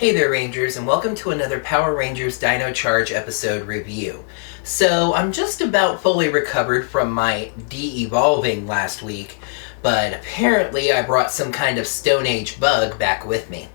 Hey there Rangers, and welcome to another Power Rangers Dino Charge episode review. So, I'm just about fully recovered from my de-evolving last week, but apparently I brought some kind of Stone Age bug back with me.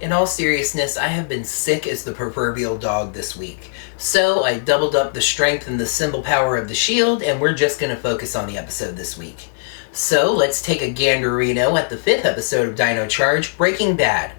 In all seriousness, I have been sick as the proverbial dog this week. So, I doubled up the strength and the symbol power of the shield, and we're just going to focus on the episode this week. So, let's take a ganderino at the 5th episode of Dino Charge, Breaking Black.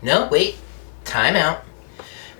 No, wait, time out.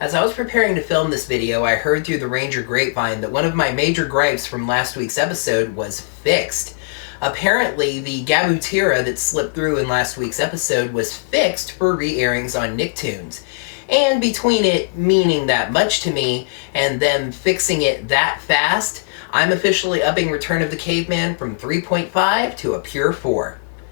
As I was preparing to film this video, I heard through the Ranger grapevine that one of my major gripes from last week's episode was fixed. Apparently, the Gabutira that slipped through in last week's episode was fixed for re-airings on Nicktoons. And between it meaning that much to me and them fixing it that fast, I'm officially upping Return of the Caveman from 3.5 to a pure 4.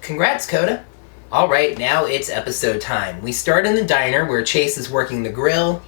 Congrats, Coda. Alright, now it's episode time. We start in the diner where Chase is working the grill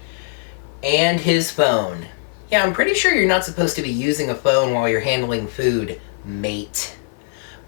and his phone. Yeah, I'm pretty sure you're not supposed to be using a phone while you're handling food, mate.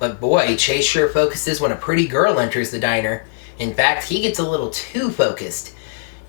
But boy, Chase sure focuses when a pretty girl enters the diner. In fact, he gets a little too focused.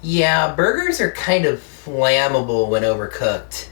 Yeah, burgers are kind of flammable when overcooked.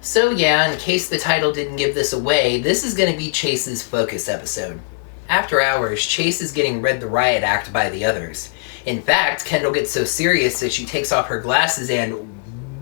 So yeah, in case the title didn't give this away, this is going to be Chase's focus episode. After hours, Chase is getting read the riot act by the others. In fact, Kendall gets so serious that she takes off her glasses and...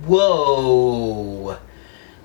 whoa!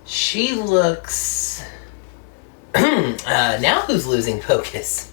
She looks... now who's losing focus?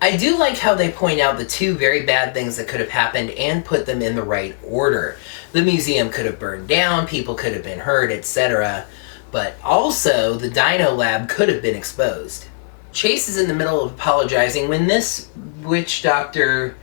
I do like how they point out the two very bad things that could have happened and put them in the right order. The museum could have burned down, people could have been hurt, etc. But also, the Dino lab could have been exposed. Chase is in the middle of apologizing when this witch doctor,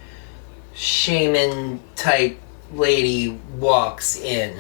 shaman type lady walks in.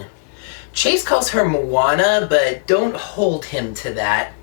Chase calls her Moana, but don't hold him to that.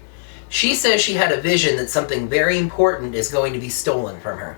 She says she had a vision that something very important is going to be stolen from her.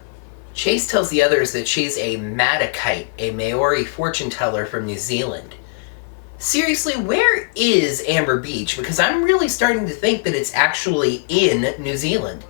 Chase tells the others that she's a Madakite, a Maori fortune teller from New Zealand. Seriously, where is Amber Beach? Because I'm really starting to think that it's actually in New Zealand.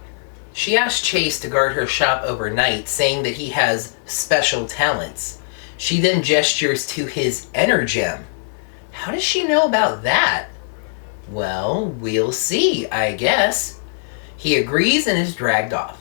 She asks Chase to guard her shop overnight, saying that he has special talents. She then gestures to his Energem. How does she know about that? Well, we'll see, I guess. He agrees and is dragged off.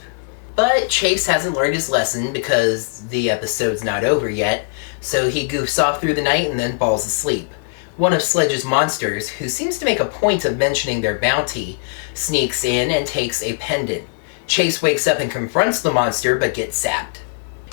But Chase hasn't learned his lesson because the episode's not over yet, so he goofs off through the night and then falls asleep. One of Sledge's monsters, who seems to make a point of mentioning their bounty, sneaks in and takes a pendant. Chase wakes up and confronts the monster, but gets zapped.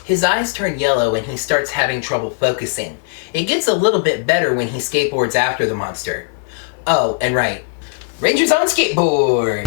His eyes turn yellow and he starts having trouble focusing. It gets a little bit better when he skateboards after the monster. Oh, and right, Rangers on skateboards!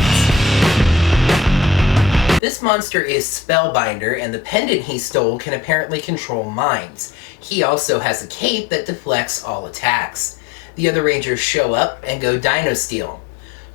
This monster is Spellbinder, and the pendant he stole can apparently control minds. He also has a cape that deflects all attacks. The other Rangers show up and go Dino Steal.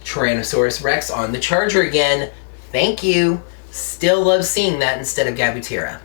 Tyrannosaurus Rex on the charger again. Thank you. Still love seeing that instead of Gabutira.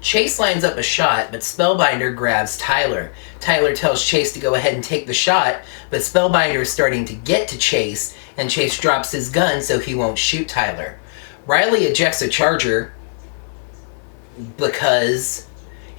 Chase lines up a shot, but Spellbinder grabs Tyler. Tyler tells Chase to go ahead and take the shot, but Spellbinder is starting to get to Chase, and Chase drops his gun so he won't shoot Tyler. Riley ejects a charger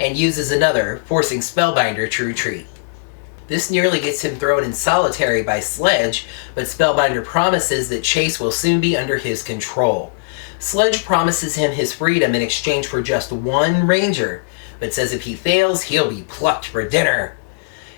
and uses another, forcing Spellbinder to retreat. This nearly gets him thrown in solitary by Sledge, but Spellbinder promises that Chase will soon be under his control. Sledge promises him his freedom in exchange for just one Ranger, but says if he fails, he'll be plucked for dinner.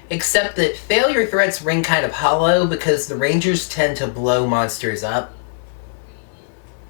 Except that failure threats ring kind of hollow because the Rangers tend to blow monsters up.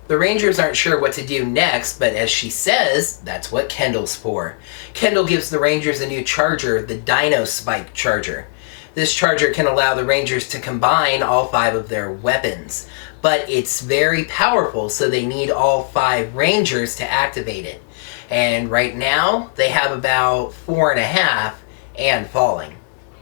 The Rangers aren't sure what to do next, but as she says, that's what Kendall's for. Kendall gives the Rangers a new charger, the Dino Spike charger. This charger can allow the Rangers to combine all 5 of their weapons, but it's very powerful, so they need all 5 Rangers to activate it. And right now, they have about 4.5 and falling.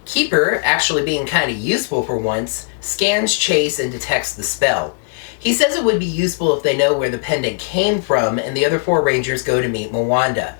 Keeper, actually being kind of useful for once, scans Chase and detects the spell. He says it would be useful if they know where the pendant came from, and the other 4 Rangers go to meet Mwanda.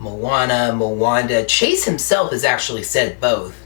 Mwanda. Chase himself has actually said both.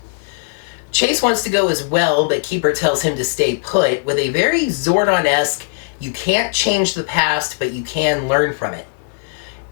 Chase wants to go as well, but Keeper tells him to stay put with a very Zordon-esque, you can't change the past, but you can learn from it.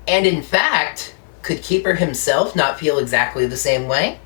And in fact, Could Keeper himself not feel exactly the same way?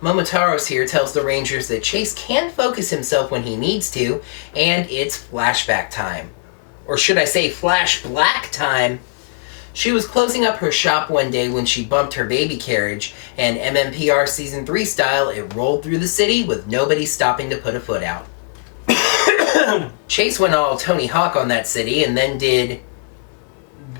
Momotaro's here tells the Rangers that Chase can focus himself when he needs to, and it's flashback time. Or should I say flash black time? She was closing up her shop one day when she bumped her baby carriage, and MMPR Season 3 style, it rolled through the city with nobody stopping to put a foot out. Chase went all Tony Hawk on that city and then did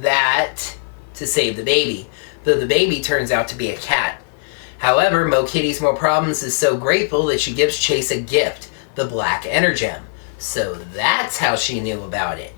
that to save the baby, though the baby turns out to be a cat. However, Mo Kitty's More Problems is so grateful that she gives Chase a gift, the Black Energem. So that's how she knew about it.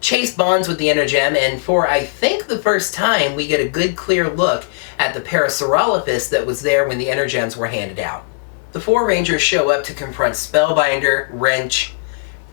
Chase bonds with the Energem, and for I think the first time, we get a good clear look at the Parasaurolophus that was there when the Energems were handed out. The four Rangers show up to confront Spellbinder, Wrench,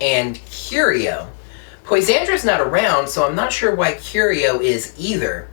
and Curio. Poisandra's not around, so I'm not sure why Curio is either.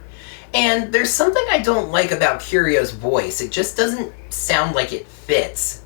And there's something I don't like about Curio's voice. It just doesn't sound like it fits.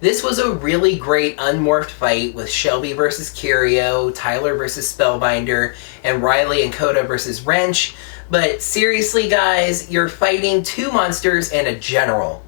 This was a really great unmorphed fight with Shelby versus Curio, Tyler versus Spellbinder, and Riley and Coda versus Wrench. But seriously, guys, you're fighting two monsters and a general.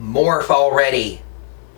Morph already.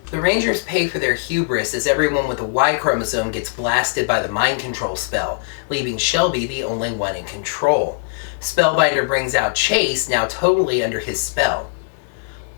The Rangers pay for their hubris as everyone with a Y chromosome gets blasted by the mind control spell, leaving Shelby the only one in control. Spellbinder brings out Chase, now totally under his spell.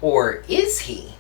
Or is he?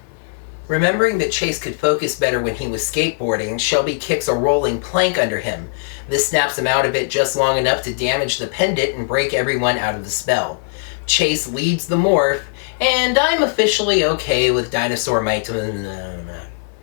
Remembering that Chase could focus better when he was skateboarding, Shelby kicks a rolling plank under him. This snaps him out of it just long enough to damage the pendant and break everyone out of the spell. Chase leads the morph, and I'm officially okay with Dinosaur Might.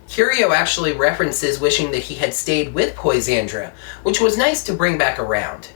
Curio actually references wishing that he had stayed with Poisandra, which was nice to bring back around.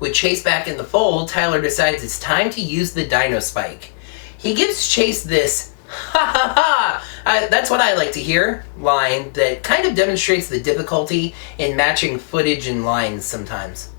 With Chase back in the fold, Tyler decides it's time to use the Dino Spike. He gives Chase this "ha ha ha, that's what I like to hear" line that kind of demonstrates the difficulty in matching footage and lines sometimes.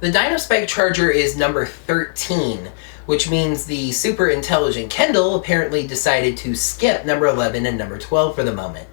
The Dino Spike Charger is number 13, which means the super intelligent Kendall apparently decided to skip number 11 and number 12 for the moment.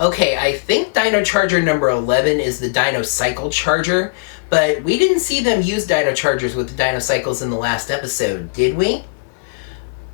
Okay, I think Dino Charger number 11 is the Dino Cycle Charger, but we didn't see them use Dino Chargers with the Dino Cycles in the last episode, did we?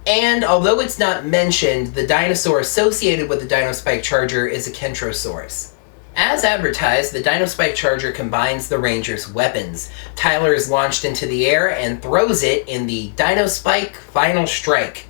And although it's not mentioned, the dinosaur associated with the Dino Spike Charger is a Kentrosaurus. As advertised, the Dino Spike Charger combines the Rangers' weapons. Tyler is launched into the air and throws it in the Dino Spike Final Strike.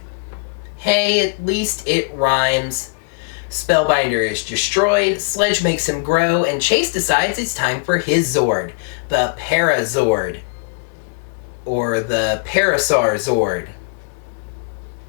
Hey, at least it rhymes. Spellbinder is destroyed, Sledge makes him grow, and Chase decides it's time for his Zord, the Parazord. Or the Parasaur Zord.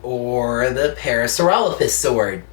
Or the Parasaurolophus Sword.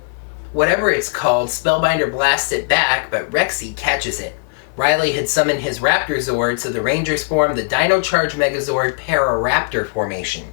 Whatever it's called, Spellbinder blasts it back, but Rexy catches it. Riley had summoned his Raptor Zord, so the Rangers form the Dino Charge Megazord Pararaptor formation.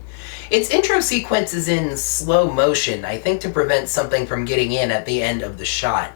Its intro sequence is in slow motion, I think to prevent something from getting in at the end of the shot.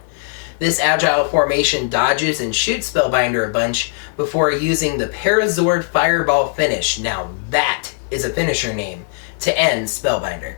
This agile formation dodges and shoots Spellbinder a bunch before using the Parazord Fireball finish, now that is a finisher name, to end Spellbinder.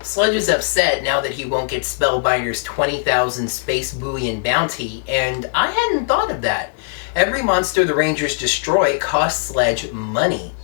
Sludge is upset now that he won't get Spellbinder's 20,000 Space Bullion bounty, and I hadn't thought of that. Every monster the Rangers destroy costs Sledge money.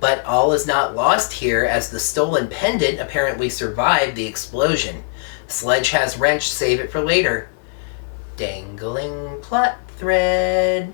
But all is not lost here, as the stolen pendant apparently survived the explosion. Sledge has Wrench save it for later. Dangling plot thread.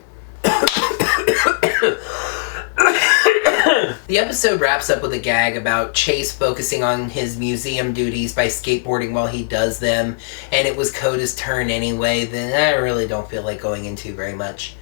The episode wraps up with a gag about Chase focusing on his museum duties by skateboarding while he does them, and it was Coda's turn anyway, then I really don't feel like going into very much.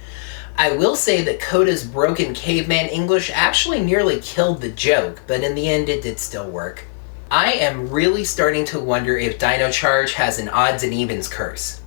I will say that Coda's broken caveman English actually nearly killed the joke, but in the end it did still work. I am really starting to wonder if Dino Charge has an odds and evens curse.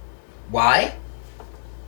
Why?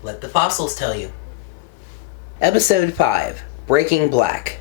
Let the fossils tell you. Episode 5, Breaking Black.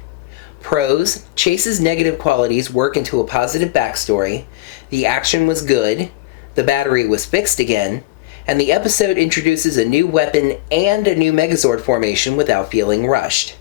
Pros: Chase's negative qualities work into a positive backstory, the action was good, the battery was fixed again, and the episode introduces a new weapon and a new Megazord formation without feeling rushed.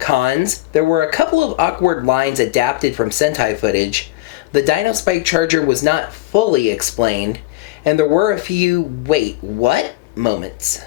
Cons: there were a couple of awkward lines adapted from Sentai footage, the Dino Spike Charger was not fully explained, and there were a few "wait, what?" moments.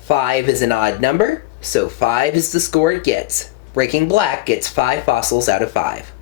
5 is an odd number, so 5 is the score it gets. Breaking Black gets 5 fossils out of 5.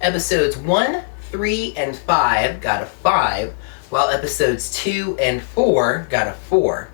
Episodes 1, 3, and 5 got a 5, while episodes 2 and 4 got a 4.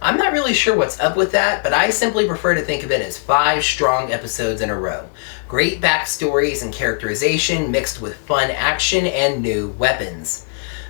I'm not really sure what's up with that, but I simply prefer to think of it as 5 strong episodes in a row. Great backstories and characterization mixed with fun action and new weapons.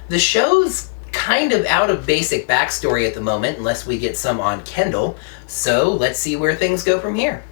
The show's kind of out of basic backstory at the moment, unless we get some on Kendall, so let's see where things go from here.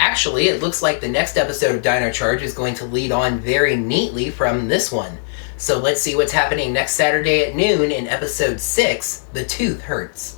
Actually, it looks like the next episode of Dino Charge is going to lead on very neatly from this one. So let's see what's happening next Saturday at noon in episode 6, The Tooth Hurts.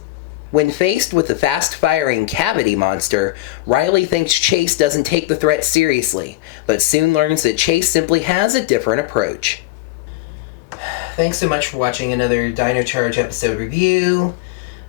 When faced with the fast-firing cavity monster, Riley thinks Chase doesn't take the threat seriously, but soon learns that Chase simply has a different approach. Thanks so much for watching another Dino Charge episode review.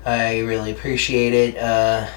I really appreciate it.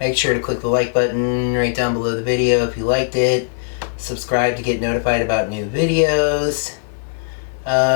Make sure to click the like button right down below the video if you liked it. Subscribe to get notified about new videos.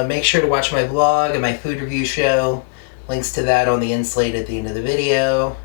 Make sure to watch my vlog and my food review show. Links to that on the end slate at the end of the video.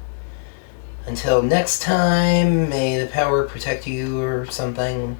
Until next time, may the power protect you or something.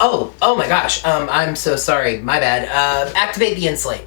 Oh my gosh, I'm so sorry, my bad. Activate the end slate.